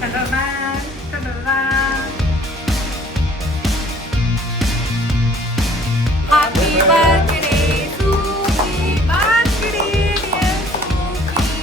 Happy birthday, Suki! Birthday, dear Suki!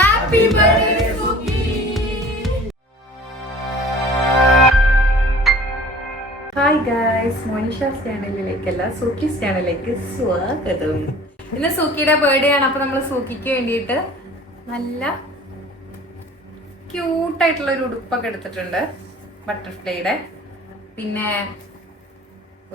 Happy birthday, Suki! Hi guys, Monisha's ചാനലിലേക്കല്ല Suki's ചാനലിലേക്ക് സ്വാഗതം. ഇന്ന് സൂക്കിയുടെ ബർത്ത്ഡേ ആണ്. അപ്പൊ നമ്മൾ സൂക്കിക്ക് വേണ്ടിയിട്ട് നല്ല ക്യൂട്ടായിട്ടുള്ള ഒരു ഉടുപ്പൊക്കെ എടുത്തിട്ടുണ്ട്, ബട്ടർഫ്ലൈയുടെ. പിന്നെ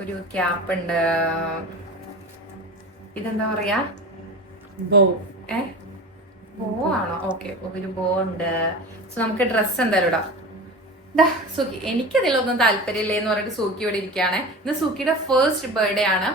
ഒരു ക്യാപ്പ് ഉണ്ട്. ഇതെന്താ പറയാ, ബോ ബോ ആണോ? ഓക്കെ, ഒരു ബോ ഉണ്ട്. സോ നമുക്ക് ഡ്രസ്സ് എന്തായാലും ഇടാം. സൂക്കി, എനിക്കതിലൊന്നും താല്പര്യമില്ലേ എന്ന് പറഞ്ഞിട്ട് സൂക്കി ഇവിടെ ഇരിക്കുകയാണ്. ഇന്ന് സൂക്കിയുടെ ഫസ്റ്റ് ബർത്ത്ഡേ ആണ്.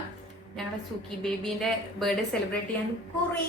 ഞങ്ങളുടെ സൂക്കി ബേബീന്റെ ബർത്ത്ഡേ സെലിബ്രേറ്റ് ചെയ്യാൻ കുറേ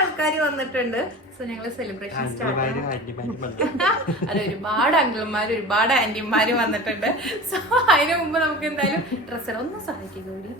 ആൾക്കാർ വന്നിട്ടുണ്ട്. സോ ഞങ്ങള് സെലിബ്രേഷൻ സ്റ്റാർട്ട് അത് ഒരുപാട് അങ്കിൾമാരും ഒരുപാട് ആന്റിമാരും വന്നിട്ടുണ്ട്. സോ അതിനു മുമ്പ് നമുക്ക് എന്തായാലും ഡ്രസ്സ് ഒന്ന് സഹായിക്കുക കൂടി.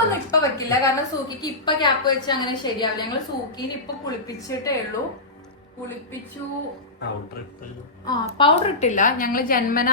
ഒന്നും ഇപ്പൊ വെക്കില്ല, കാരണം സൂക്കിക്ക് ഇപ്പൊ ക്യാപ്പ് വെച്ച് അങ്ങനെ ശരിയാവില്ല. ഞങ്ങള് സൂക്കിന് ഇപ്പൊ കുളിപ്പിച്ചിട്ടേ ഉള്ളൂ. കുളിപ്പിച്ചു, പൗഡർ ഇട്ടില്ല. ഞങ്ങള് ജന്മന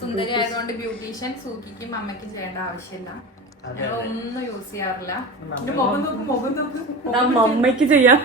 സുന്ദരി ആയതുകൊണ്ട് ബ്യൂട്ടീഷ്യൻ സൂക്കിക്കും അമ്മയ്ക്കും ചെയ്യേണ്ട ആവശ്യമില്ല. ഞങ്ങൾ ഒന്നും യൂസ് ചെയ്യാറില്ല. അമ്മയ്ക്ക് ചെയ്യാം.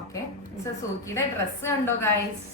ഓക്കെ, സോ സൂക്കിയുടെ ഡ്രസ് കണ്ടോ ഗൈസ്?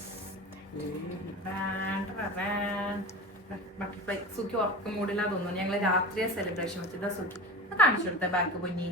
ബട്ടർഫ്ലൈ. സൂക്കി ഉറക്കം മൂടില്ല തോന്നുന്നു. ഞങ്ങള് രാത്രിയെ സെലിബ്രേഷൻ വെച്ചതാ. സൂക്കി കാണിച്ചു കൊടുത്ത ബാക്ക് പൊന്നി.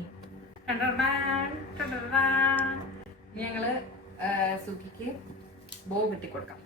ഞങ്ങള് സൂക്കിക്ക് ബോ കെട്ടിക്കൊടുക്കാം.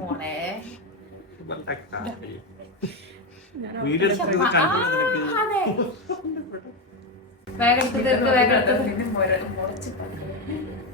മോളെ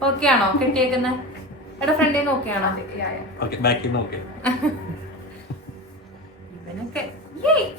ഓക്കെ ആണോ കെട്ടിയേക്കുന്നത്? എടാ ഫ്രണ്ടിൽ നിന്ന് ഓക്കെ ആണോ?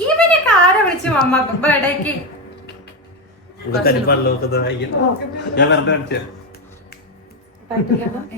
ഇവനൊക്കെ ആരെ വിളിച്ചു അമ്മ ബർത്ത്ഡേക്ക്?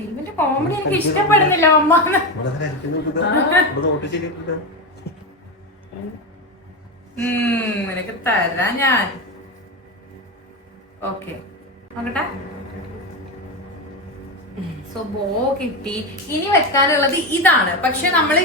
ഇവന്റെ കോമഡി എനിക്ക് ഇഷ്ടപ്പെടുന്നില്ല അമ്മ. നിനക്ക് തരാ ഞാൻ. ഓക്കെ നോക്കട്ടെ. സോ ബോ കിട്ടി. ഇനി വെക്കാനുള്ളത് ഇതാണ്. പക്ഷെ നമ്മൾ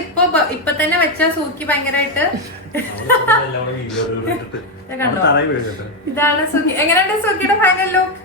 ഇപ്പൊ തന്നെ വെച്ച സൂക്കി ഭയങ്കരമായിട്ട് കണ്ടോ? ഇതാണ് സൂക്കി. എങ്ങനെയുണ്ട് സൂക്കിയുടെ ഫൈനൽ ലുക്ക്?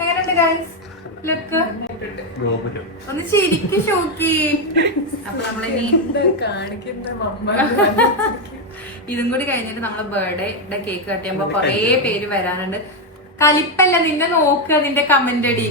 എങ്ങനെയുണ്ട് ഗൈസ് ലുക്ക്? ഒന്ന് ശരിക്കും ഷോക്കി. അപ്പൊ നമ്മളിനി ഇതും കൂടി കഴിഞ്ഞിട്ട് നമ്മള് ബർത്ത്ഡേ കേക്ക് കട്ട് ചെയ്യുമ്പോ കൊറേ പേര് വരാനുണ്ട്. കലിപ്പല്ല, നിന്നെ നോക്കുക, നിന്റെ കമന്റ് അടി.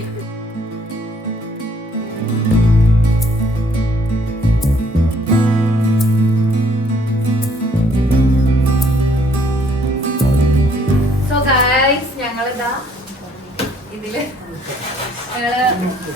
ഞങ്ങളിതാ ഇതില് ഞങ്ങള്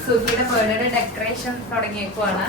സൂക്കിയുടെ ബർത്ത്ഡേ ഡെക്കറേഷൻ തുടങ്ങിയേക്കുവാണ്.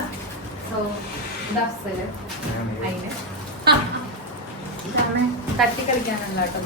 സോ ഇത് അഫ്സല് അതിന് ഇതാണ് തട്ടിക്കളിക്കാനല്ല കേട്ടോ,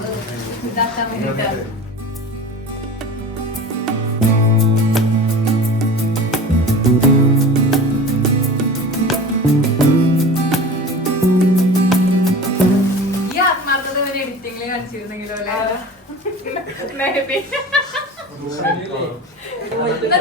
ഇതാക്കാൻ വേണ്ടിട്ടാണ്. ഈ ആത്മാർത്ഥത വരെ എഡിറ്റിംഗില് കളിച്ചിരുന്നെങ്കിലോ അല്ലെ?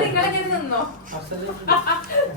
നിങ്ങളെ നിന്നോ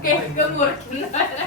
കേക്ക് മുറിക്കുന്നവരെ.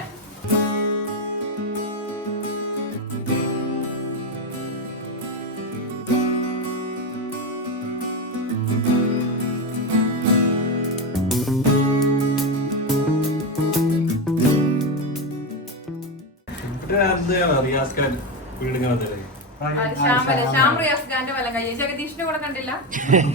ശ്യാം റിയാസ് ഖാന്റെ വലം കൈ. ജഗദീഷിന്റെ കൂടെ കണ്ടില്ല?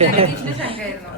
ജഗദീഷിന്റെ ശങ്കായിരുന്നു.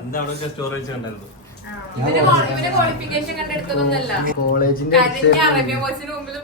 ഇവന്റെ ക്വാളിഫിക്കേഷൻ കണ്ടെടുത്തതൊന്നല്ല, അറേബ്യ ബോയ്സിന് മുമ്പിൽ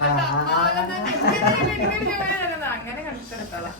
അങ്ങനെ കണ്ടെടുത്തതാ.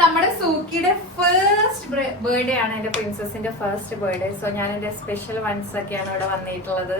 നമ്മുടെ സൂക്കിയുടെ ഫസ്റ്റ് ബർത്ത്ഡേ ആണ് എന്റെ പ്രിൻസസിന്റെ ഫസ്റ്റ് ബർത്ത്ഡേ. സോ ഞാൻ എന്റെ സ്പെഷ്യൽ വൺസ് ഒക്കെയാണ് ഇവിടെ വന്നിട്ടുള്ളത്.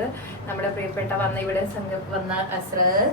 നമ്മുടെ പ്രിയപ്പെട്ട ഇവിടെ വന്ന Asrath,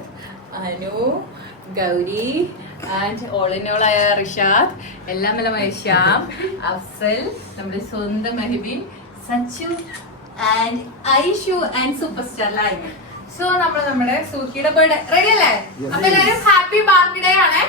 Anu, Gauri and all in all ആയ റിഷാദ്, എല്ലാമെല്ലാമായ ശ്യാം, അഫ്സൽ, നമ്മുടെ സ്വന്തം Mehbeen, Sachu and Aishu and super star live. So നമ്മുടെ സൂക്കിയുടെ ബർത്ത്ഡേ റെഡി അല്ലേ? അപ്പൊ എല്ലാരും ഹാപ്പി ബർത്ത്ഡേ ആണ്.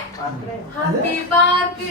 Happy birthday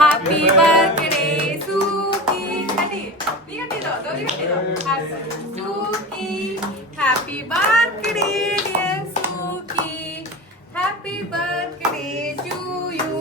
happy birthday Suki. നീ കണ്ടിട്ടോ? Suki happy birthday dear Suki, happy birthday to you.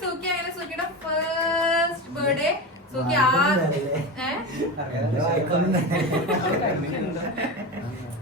Suki അങ്ങനെ സൂക്കിയുടെ ഫസ്റ്റ് ബർത്ത്ഡേ. സൂക്കി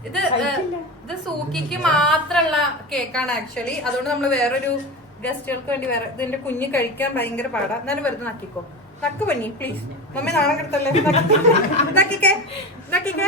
ഇത് സൂക്കിക്ക് മാത്രമുള്ള കേക്കാണ് ആക്ച്വലി. അതുകൊണ്ട് നമ്മൾ വേറൊരു ഗസ്റ്റുകൾക്ക് വേണ്ടി വേറെ. ഇതിന്റെ കുഞ്ഞ് കഴിക്കാൻ ഭയങ്കര പാടാ. എന്നാലും വെറുതെ നക്കിക്കോ. നക്ക് പണി പ്ലീസ്. മമ്മി നാണം കെടുത്തല്ലേ. നക്കിക്കേ നക്കിക്കേ.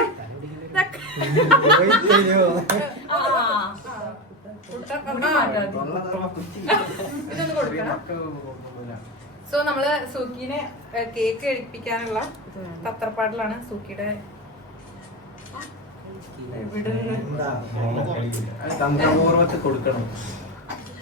ഇതൊന്ന് കൊടുക്കണം. സോ നമ്മള് സൂക്കിനെ കേക്ക് കഴിപ്പിക്കാനുള്ള തത്രപ്പാടിലാണ്. സൂക്കിയുടെ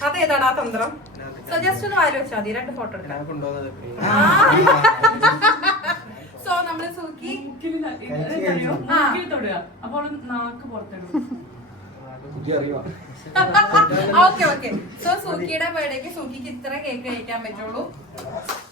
അതേതാടാ തന്ത്രം? സോ ജസ്റ്റ് ഒന്ന് വാരി വെച്ചാൽ മതി. 2 ഫോട്ടോ എടുക്കാം. സോ നമ്മള് സൂക്കി അപ്പോൾ നാക്ക് പുറത്തിടും. Okay okay. സോ സൂക്കിയുടെ ബർത്ത്ഡേക്ക് സൂക്കിക്ക് ഇത്ര കേക്ക് കഴിക്കാൻ പറ്റുള്ളൂ.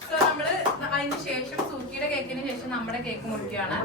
സോ നമ്മള് അതിന് ശേഷം സൂക്കിയുടെ കേക്കിന് ശേഷം നമ്മുടെ കേക്ക് മുറിക്കുകയാണ്.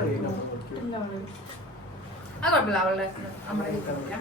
അത് കുഴപ്പമില്ല, അവളുടെ നമ്മുടെ കേക്ക് മുറിക്കാം.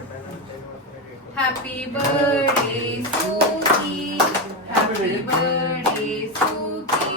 Happy birthday Suki, happy birthday Suki,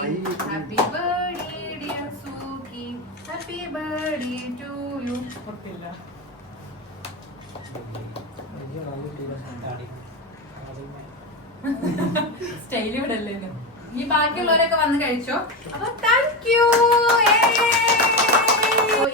happy birthday dear Suki, happy birthday to you. ഓർത്തില്ല സ്റ്റൈൽ ഇവിടല്ലേ. ഇനി ബാക്കിയുള്ളവരൊക്കെ വന്ന് കഴിച്ചോ. അപ്പൊ താങ്ക് യു.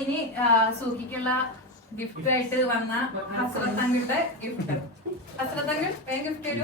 ഇനി സൂക്കിക്കുള്ള ഗിഫ്റ്റ് ആയിട്ട് വന്ന ഹസ്രത്തങ്ങളുടെ ഗിഫ്റ്റ്. ഹസ്രത്തങ്ങൾ ഗിഫ്റ്റ് തരൂ.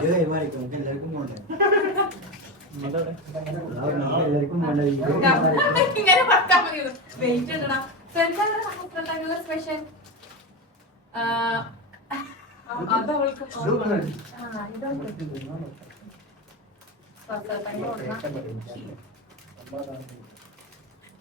ഇങ്ങനെ പത്താ മതി. വെയിറ്റ് ഇടണം. ഹസ്രത്തങ്ങളുടെ സ്പെഷ്യൽ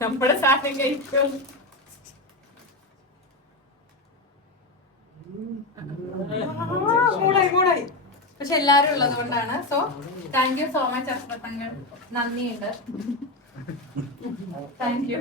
നമ്മുടെ സാധനം കഴിക്കും. കൂടായി പക്ഷെ എല്ലാരും ഉള്ളത് കൊണ്ടാണ്. So thank you so much അസ്രത്തങ്ങൾ. നന്ദിയുണ്ട്. Thank you.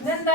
ഇതെന്താ?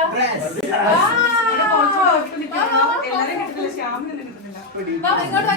ഇങ്ങോട്ട്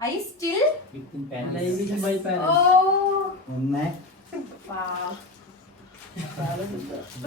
ഐ സ്റ്റിൽ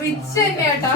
റിച്ച് തന്നെ കേട്ടോ.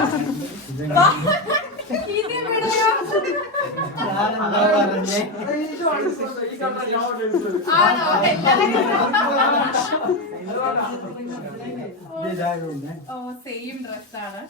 സെയിം ഡ്രസ്സാണ്.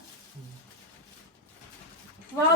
ആണോ?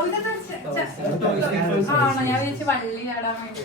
ഞാൻ വിചാരിച്ചു വള്ളി ചാടാൻ വേണ്ടി.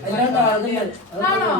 ആണോ?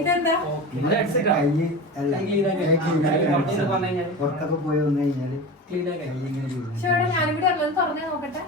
ഇതെന്താ? ഞാനും കൂടി ഉള്ളത് തുറന്നേ നോക്കട്ടെ.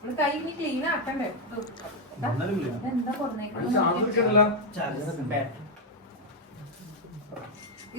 ഇവിടെ കൈ ഇനി ക്ലീൻ ആക്കണ്ടേ? എന്താ തുറന്നേക്കുന്നത്?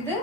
ഇത്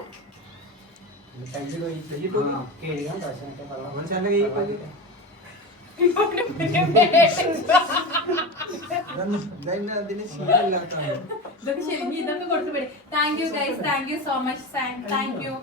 ഇതൊക്കെ ശരിക്കും ഇതൊക്കെ കൊടുത്തു. Thank you guys, thank you so much. Thank you.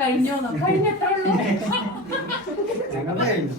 കഴിഞ്ഞോന്നോ? കഴിഞ്ഞെത്ര ഉള്ളൂ?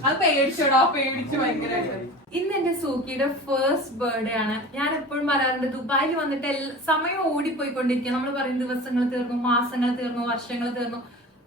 അത് പേടിച്ചോടാ, പേടിച്ചു ഭയങ്കരമായിട്ട്. ഇന്ന് എന്റെ സൂക്കിയുടെ ഫസ്റ്റ് ബർത്ത്ഡേ ആണ്. ഞാൻ എപ്പോഴും പറയാറുണ്ട്, ദുബായിൽ വന്നിട്ട് സമയം ഓടിപ്പോയിക്കൊണ്ടിരിക്കുക. നമ്മൾ പറയും ദിവസങ്ങൾ തീർന്നു, മാസങ്ങൾ തീർന്നു, വർഷങ്ങൾ തീർന്നു.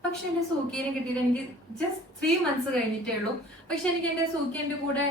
പക്ഷെ എന്റെ സൂക്കീനെ കിട്ടിയിട്ട് എനിക്ക് ജസ്റ്റ് 3 months കഴിഞ്ഞിട്ടേ ഉള്ളൂ. പക്ഷെ എനിക്ക് എന്റെ സൂക്കി എന്റെ കൂടെ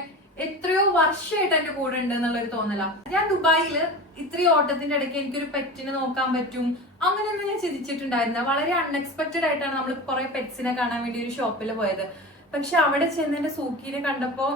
എത്രയോ വർഷമായിട്ട് എന്റെ കൂടെ ഉണ്ട് എന്നുള്ളൊരു തോന്നല. ഞാൻ ദുബായില് ഇത്രയും ഓട്ടത്തിന്റെ ഇടയ്ക്ക് എനിക്കൊരു പെറ്റിനെ നോക്കാൻ പറ്റും അങ്ങനെയൊന്നും ഞാൻ ചിന്തിച്ചിട്ടുണ്ടായിരുന്നില്ല. വളരെ അൺഎക്സ്പെക്ടഡ് ആയിട്ടാണ് നമ്മൾ കുറെ പെറ്റ്സിനെ കാണാൻ വേണ്ടി ഒരു ഷോപ്പിൽ പോയത്. പക്ഷെ അവിടെ ചെന്ന് എന്റെ സൂക്കീനെ കണ്ടപ്പോ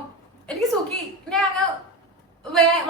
എനിക്ക് സൂക്കിനെ അങ്ങ്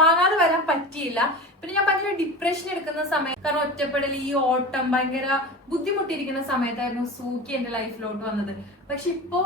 വാങ്ങാതെ വരാൻ പറ്റിയില്ല. പിന്നെ ഞാൻ ഭയങ്കര ഡിപ്രഷൻ എടുക്കുന്ന സമയം, കാരണം ഒറ്റപ്പെടൽ, ഈ ഓട്ടം ഭയങ്കര ബുദ്ധിമുട്ടിയിരിക്കുന്ന സമയത്തായിരുന്നു സൂക്കി എന്റെ ലൈഫിലോട്ട് വന്നത്. പക്ഷെ ഇപ്പോ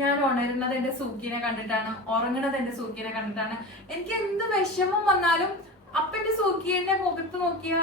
ഞാൻ ഉണരുന്നത് എന്റെ സൂക്കിനെ കണ്ടിട്ടാണ്, ഉറങ്ങുന്നത് എന്റെ സൂക്കിനെ കണ്ടിട്ടാണ്. എനിക്ക് എന്ത് വിഷമം വന്നാലും അപ്പൊ എന്റെ സൂക്കിന്റെ മുഖത്ത് നോക്കിയാ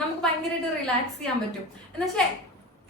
നമുക്ക് ഭയങ്കരമായിട്ട് റിലാക്സ് ചെയ്യാൻ പറ്റും. എന്നുവെച്ചാൽ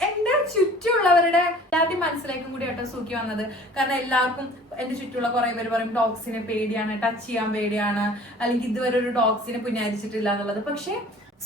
എന്റെ ചുറ്റുമുള്ളവരുടെ എല്ലാവരുടെയും മനസ്സിലേക്കും കൂടി ആട്ടോ സൂക്കി വന്നത്. കാരണം എല്ലാവർക്കും എന്റെ ചുറ്റുമുള്ള കുറെ പേര് പറയും ഡോഗ്സിനെ പേടിയാണ്, ടച്ച് ചെയ്യാൻ പേടിയാണ്, അല്ലെങ്കിൽ ഇതുവരെ ഒരു ഡോഗ്സിനെ പുന്നാരിച്ചിട്ടില്ല എന്നുള്ളത്. പക്ഷെ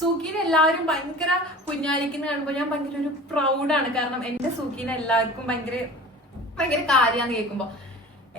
സൂക്കീനെ എല്ലാവരും ഭയങ്കര പുന്നാരിക്കുന്ന കാണുമ്പോൾ ഞാൻ ഭയങ്കര ഒരു പ്രൗഡാണ്. കാരണം എന്റെ സൂക്കീനെ എല്ലാവർക്കും ഭയങ്കര കാര്യമാന്ന് കേൾക്കുമ്പോ.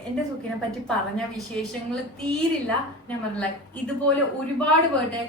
എന്റെ സൂക്കിനെ പറ്റി പറഞ്ഞ വിശേഷങ്ങൾ തീരില്ല. ഞാൻ പറഞ്ഞില്ല, ഇതുപോലെ ഒരുപാട് പേരുടെ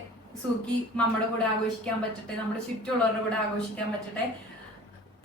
സൂക്കി നമ്മുടെ കൂടെ ആഘോഷിക്കാൻ പറ്റട്ടെ, നമ്മുടെ ചുറ്റുമുള്ളവരുടെ കൂടെ ആഘോഷിക്കാൻ പറ്റട്ടെ.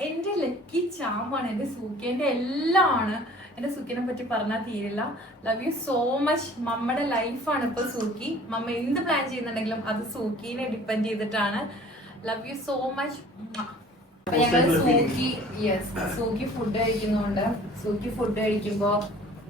എന്റെ ലക്കി ചാമാണ് എന്റെ സൂക്കി, എന്റെ എല്ലാം ആണ്. എന്റെ സൂക്കിനെ പറ്റി പറഞ്ഞാൽ തീരില്ല. Love you so much. മമ്മയുടെ ലൈഫാണ് ഇപ്പൊ സൂക്കി. മമ്മ എന്ത് പ്ലാൻ ചെയ്യുന്നുണ്ടെങ്കിലും അത് സൂക്കിനെ ഡിപ്പെൻഡ് ചെയ്തിട്ടാണ്. Love you so much. അപ്പൊ ഞങ്ങള് സൂക്കി ഫുഡ് കഴിക്കുന്നുണ്ട്. സൂക്കി ഫുഡ് കഴിക്കുമ്പോ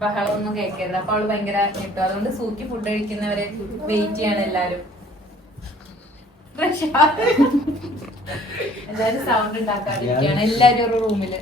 ബഹളമൊന്നും കേൾക്കരുത്, അപ്പൊ അവള് ഭയങ്കര കിട്ടും. അതുകൊണ്ട് സൂക്കി ഫുഡ് കഴിക്കുന്നവരെ വെയിറ്റ് ചെയ്യാണ് എല്ലാരും. എല്ലാരും സൗണ്ട് ഉണ്ടാക്കാതിരിക്കുകയാണ് എല്ലാരും ഒരു റൂമില്.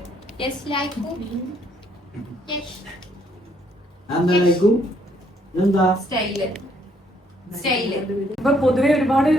ഇപ്പൊ പൊതുവെ ഒരുപാട്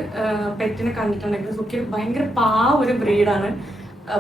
പെറ്റിനെ കണ്ടിട്ടുണ്ടെങ്കിൽ സുഖി ഭയങ്കര ഒരു ബ്രീഡാണ്.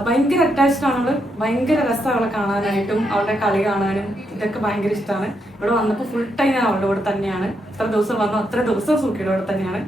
ഭയങ്കര അറ്റാച്ച്ഡ് ആണ് അവള്. ഭയങ്കര രസം അവളെ കാണാനായിട്ടും അവളുടെ കളി കാണാനും ഇതൊക്കെ ഭയങ്കര ഇഷ്ടമാണ്. ഇവിടെ വന്നപ്പോ ഫുൾ ടൈം ഞാൻ അവളുടെ കൂടെ തന്നെയാണ്. എത്ര ദിവസം വന്നു അത്ര ദിവസം സുഖിയുടെ കൂടെ തന്നെയാണ്.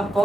അപ്പോ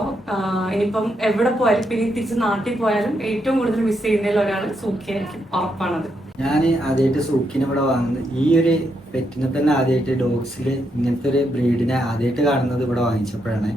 ഇനിയിപ്പം എവിടെ പോയാലും പിന്നെ തിരിച്ച് നാട്ടിൽ പോയാലും ഏറ്റവും കൂടുതൽ മിസ് ചെയ്യുന്നതിൽ ഒരാള് സൂക്കിയായിരിക്കും, ഉറപ്പാണത്. ഞാൻ ആദ്യമായിട്ട് സൂക്കിനെ ഇവിടെ വാങ്ങുന്നത്, ഈ ഒരു പെറ്റിനെ തന്നെ ആദ്യമായിട്ട് ഡോഗ്സിൽ ഇങ്ങനത്തെ ഒരു ബ്രീഡിനെ ആദ്യമായിട്ട് കാണുന്നത് ഇവിടെ വാങ്ങിച്ചപ്പോഴാണ്.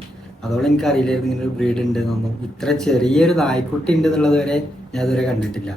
അതോടെ എനിക്ക് അറിയില്ലായിരുന്നു ഇങ്ങനെ ഒരു ബ്രീഡ് ഉണ്ട് എന്നൊന്നും. ഇത്ര ചെറിയൊരു നായ്ക്കുട്ടി ഉണ്ട് എന്നുള്ളത് വരെ ഞാൻ ഇതുവരെ കണ്ടിട്ടില്ല.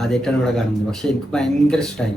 ആദ്യമായിട്ടാണ് ഇവിടെ കാണുന്നത്. പക്ഷെ എനിക്ക് ഭയങ്കര ഇഷ്ടമായി.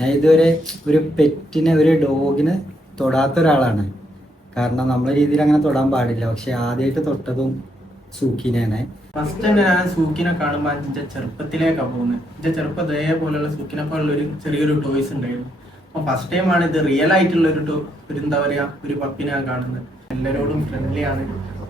ഞാൻ ഇതുവരെ ഒരു പെറ്റിനെ, ഒരു ഡോഗിനെ തൊടാത്ത ഒരാളാണ്. കാരണം നമ്മളെ രീതിയിൽ അങ്ങനെ തൊടാൻ പാടില്ല. പക്ഷെ ആദ്യമായിട്ട് തൊട്ടതും സൂക്കിനെയാണ്. ഫസ്റ്റ് തന്നെ ഞാൻ സൂക്കിനെ കാണുമ്പോൾ എന്റെ ചെറുപ്പത്തിലേക്കാണ് പോകുന്നത്. എന്റെ ചെറുപ്പം ഇതേപോലെയുള്ള സൂക്കിനെ പോലുള്ള ചെറിയൊരു ടോയ്സ് ഉണ്ടായിരുന്നു. അപ്പൊ ഫസ്റ്റ് ടൈം ആണ് ഇത് റിയൽ ആയിട്ടുള്ള ഒരു എന്താ പറയാ ഒരു പപ്പിനെ ഞാൻ കാണുന്നത്. എല്ലാരോടും ഫ്രണ്ട്ലി ആണ്.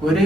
ഒരു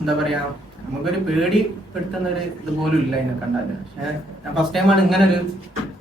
എന്താ പറയാ നമുക്കൊരു പേടിപ്പെടുത്തുന്ന ഒരു ഇതുപോലും ഇല്ല ഇതിനെ കണ്ടാല്. പക്ഷെ ഞാൻ ഫസ്റ്റ് ടൈമാണ് ഇങ്ങനെ ഒരു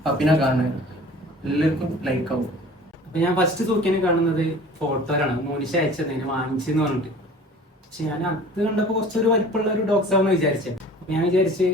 പപ്പിനെ കാണുന്നത്. എല്ലാവർക്കും ലൈക്ക് ആവും. അപ്പൊ ഞാൻ ഫസ്റ്റ് സൂക്കിനെ കാണുന്നത് ഫോട്ടോയിലാണ്. മോനിഷ അയച്ചത് വാങ്ങിച്ചെന്ന് പറഞ്ഞിട്ട്. പക്ഷെ ഞാൻ അത് കണ്ടപ്പോ കുറച്ചൊരു വലിപ്പമുള്ള ഒരു ഡോഗ്സ് ആവുന്ന വിചാരിച്ചത്. അപ്പൊ ഞാൻ വിചാരിച്ച്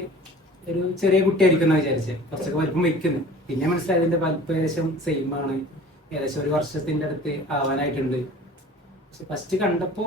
ഒരു ചെറിയ കുട്ടിയായിരിക്കും എന്നാ വിചാരിച്ചത്. കുറച്ചൊക്കെ വലിപ്പം വെക്കുന്നു. പിന്നെ മനസ്സിലായി അതിന്റെ വലിപ്പം ഏകദേശം സെയിം ആണ്. ഏകദേശം ഒരു വർഷത്തിന്റെ അടുത്ത് ആവാനായിട്ടുണ്ട്. പക്ഷെ ഫസ്റ്റ് കണ്ടപ്പോ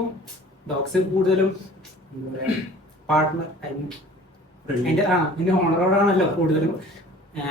ഡോഗ്സ് കൂടുതലും എന്താ പറയാ പാർട്ട്ണർ അതിന്റെ ഓണറോടാണല്ലോ കൂടുതലും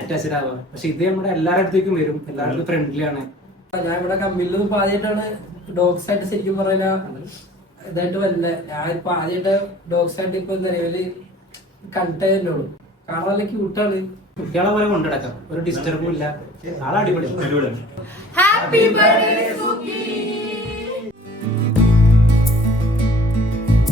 അറ്റാച്ച്ഡ് ആവുക. പക്ഷെ ഇത് നമ്മുടെ എല്ലാവരുടെ അടുത്തേക്കും വരും, എല്ലാവരുടെ ഫ്രണ്ട്ലി ആണ്. ഞാൻ ഇവിടെ കമ്പനിയിൽ ഇപ്പൊ ആദ്യമായിട്ടാണ് ഡോഗ്സ് ആയിട്ട് ശരിക്കും പറയുന്ന ഇതായിട്ട് വരുന്നത്. ഞാൻ ഇപ്പൊ ആദ്യമായിട്ട് ഡോഗ്സ് ആയിട്ട് ഇപ്പൊ നിലവില് കണ്ടു. കാണാൻ നല്ല ക്യൂട്ടാണ്. കുട്ടികളെ പോലെ കൊണ്ടുനടക്കാം, ഒരു ഡിസ്റ്റർബും ഇല്ല. ആളെ അടിപൊളി. Happy birthday സൂക്കി.